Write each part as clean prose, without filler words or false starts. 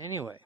Anyway,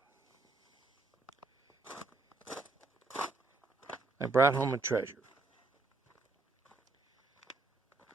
I brought home a treasure.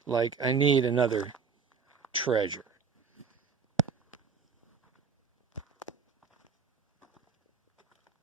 Like, I need another treasure.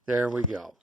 There we go.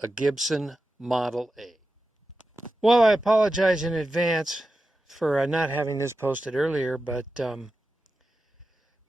A Gibson Model A. Well, I apologize in advance for not having this posted earlier, but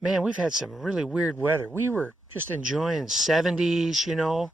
man, we've had some really weird weather. We were just enjoying 70s, you know,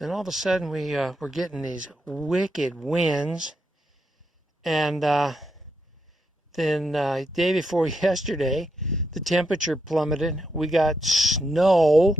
and all of a sudden we're getting these wicked winds. And then day before yesterday, the temperature plummeted. We got snow.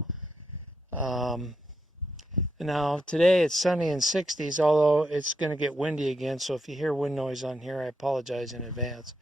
Now today it's sunny and 60s, although it's going to get windy again. So if you hear wind noise on here, I apologize in advance.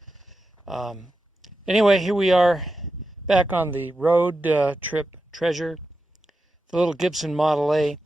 Anyway, here we are back on the road trip treasure, the little Gibson Model A.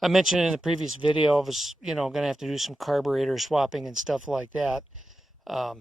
I mentioned in the previous video I was, going to have to do some carburetor swapping and stuff like that. I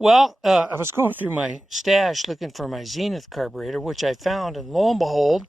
was going through my stash looking for my Zenith carburetor, which I found, and lo and behold,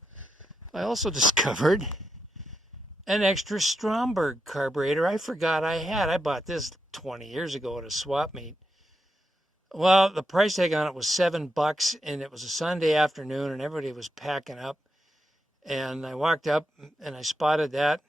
I also discovered an extra Stromberg carburetor I forgot I had. I bought this 20 years ago at a swap meet. Well, the price tag on it was $7, and it was a Sunday afternoon, and everybody was packing up. And I walked up, and I spotted that,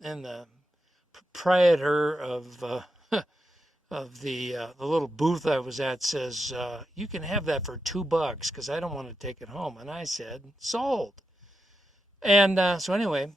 and the proprietor of the little booth I was at says, "You can have that for $2 because I don't want to take it home." And I said, "Sold." And so anyway,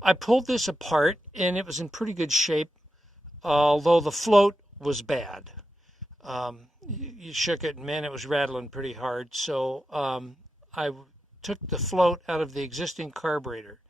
I pulled this apart, and it was in pretty good shape, although the float was bad. You shook it, and man, it was rattling pretty hard. So I took the float out of the existing carburetor.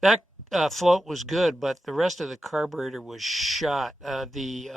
That float was good, but the rest of the carburetor was shot. The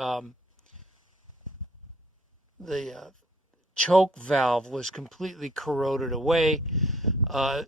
choke valve was completely corroded away.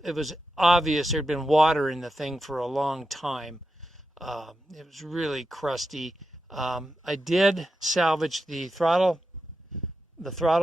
It was obvious there'd been water in the thing for a long time. It was really crusty. I did salvage the throttle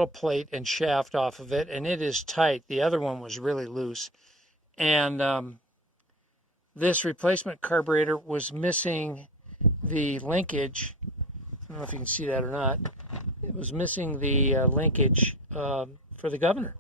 plate and shaft off of it, and it is tight. The other one was really loose. And this replacement carburetor was missing the linkage. I don't know if you can see that or not. It was missing the linkage for the governor.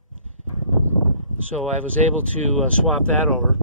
So I was able to swap that over.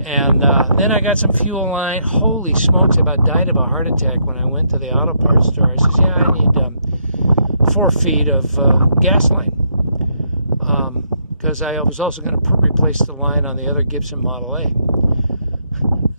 And then I got some fuel line. Holy smokes, I about died of a heart attack when I went to the auto parts store. I says, "Yeah, I need 4 feet of gas line." Because I was also going to replace the line on the other Gibson Model A.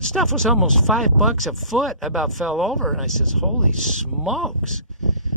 Stuff was almost $5 a foot. I about fell over, and I says, "Holy smokes."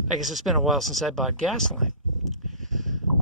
I guess it's been a while since I bought gas line.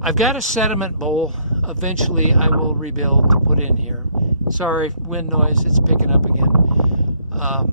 I've got a sediment bowl. Eventually, I will rebuild to put in here. Sorry, wind noise. It's picking up again.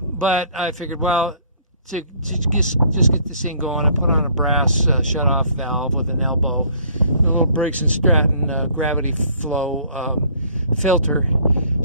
But I figured, well, to just get this thing going, I put on a brass shut-off valve with an elbow, a little Briggs & Stratton gravity flow filter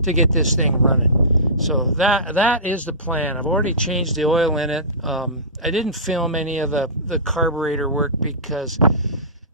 to get this thing running. So that is the plan. I've already changed the oil in it. I didn't film any of the carburetor work because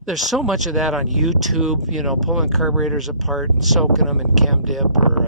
there's so much of that on YouTube, pulling carburetors apart and soaking them in chem dip or,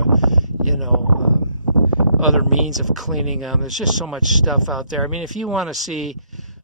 other means of cleaning them. There's just so much stuff out there. I mean, if you want to see,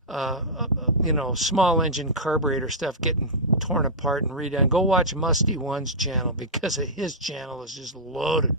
small engine carburetor stuff getting torn apart and redone, go watch Musty One's channel, because his channel is just loaded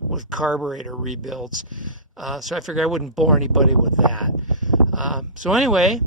with carburetor rebuilds. So I figured I wouldn't bore anybody with that. So anyway,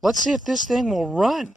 let's see if this thing will run.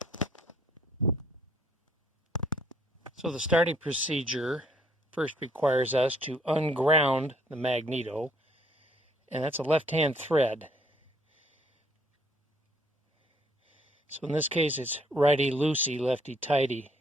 So the starting procedure first requires us to unground the magneto, and that's a left-hand thread. So in this case, it's righty-loosey, lefty-tighty.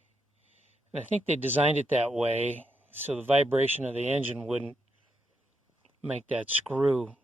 And I think they designed it that way so the vibration of the engine wouldn't make that screw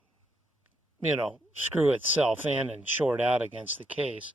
itself in and short out against the case.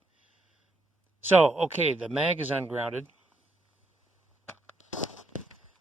So, okay, the mag is ungrounded.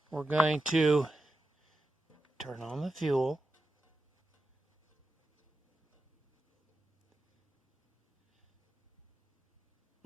We're going to turn on the fuel.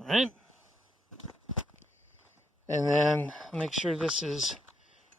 right. And then make sure this is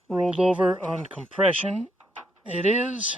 rolled over on compression. It is.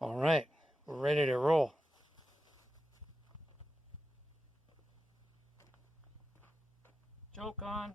All right, we're ready to roll. Choke on.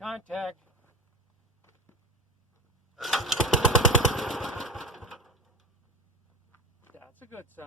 Contact. That's a good sign.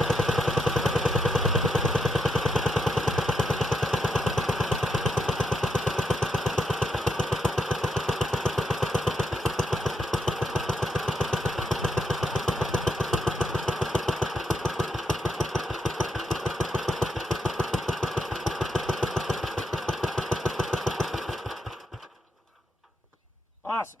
Awesome.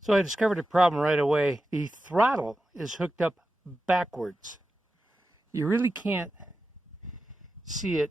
So I discovered a problem right away. The throttle is hooked up backwards. You really can't see it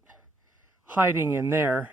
hiding in there,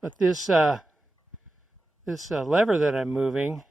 but this lever that I'm moving,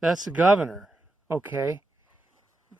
that's the governor. Okay,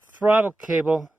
throttle cable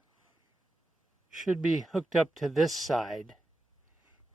should be hooked up to this side,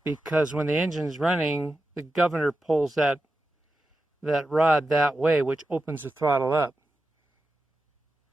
because when the engine's running, the governor pulls that rod that way, which opens the throttle up.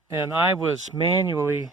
And I was manually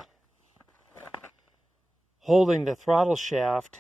holding the throttle shaft,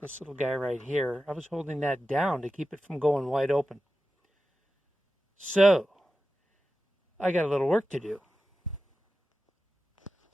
this little guy right here, I was holding that down to keep it from going wide open. So, I got a little work to do.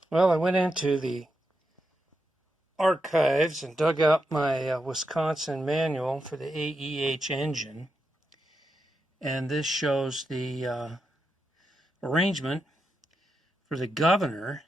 Well, I went into the archives and dug out my Wisconsin manual for the AEH engine. And this shows the arrangement for the governor.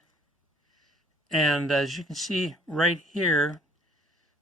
And as you can see right here,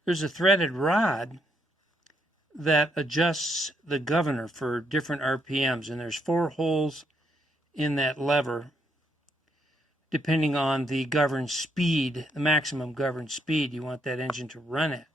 there's a threaded rod that adjusts the governor for different RPMs. And there's 4 holes in that lever, depending on the governed speed, the maximum governed speed you want that engine to run at.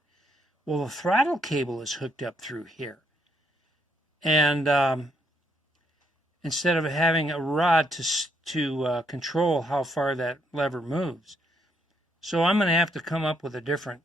Well, the throttle cable is hooked up through here. And instead of having a rod to control how far that lever moves. So I'm going to have to come up with a different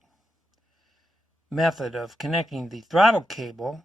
method of connecting the throttle cable,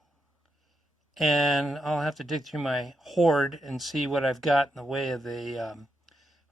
and I'll have to dig through my hoard and see what I've got in the way of a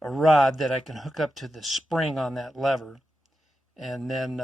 rod that I can hook up to the spring on that lever, and then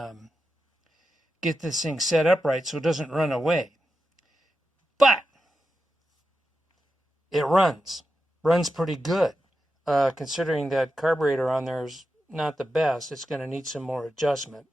get this thing set up right so it doesn't run away. But it runs pretty good. Considering that carburetor on there is not the best, it's going to need some more adjustment.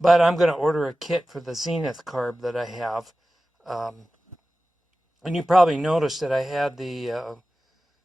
But I'm going to order a kit for the Zenith carb that I have. And you probably noticed that I had the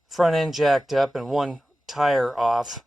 front end jacked up and one tire off.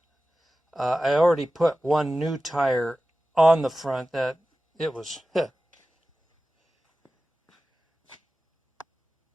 I already put one new tire on the front that it was.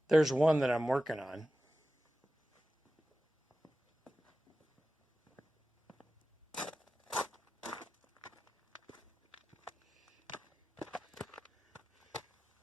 There's one that I'm working on.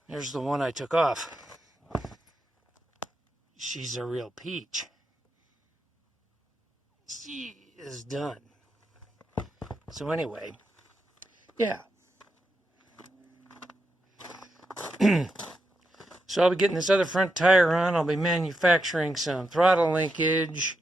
There's the one I took off. She's a real peach. She is done. So anyway, yeah. So I'll be getting this other front tire on. I'll be manufacturing some throttle linkage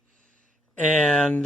and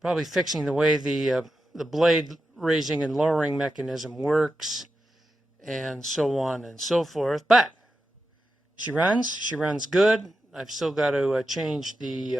probably fixing the way the blade raising and lowering mechanism works, and so on and so forth. But she runs good. I've still got to change the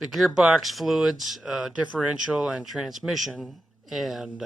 gearbox fluids, differential and transmission, and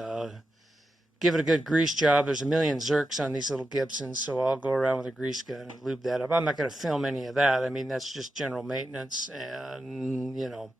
give it a good grease job. There's a million zerks on these little Gibsons, so I'll go around with a grease gun and lube that up. I'm not going to film any of that. I mean, that's just general maintenance and,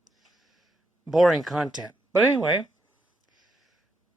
boring content. But anyway,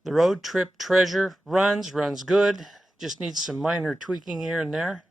the road trip treasure runs good. Just needs some minor tweaking here and there.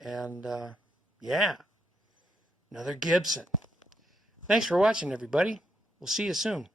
And, yeah, another Gibson. Thanks for watching, everybody. We'll see you soon.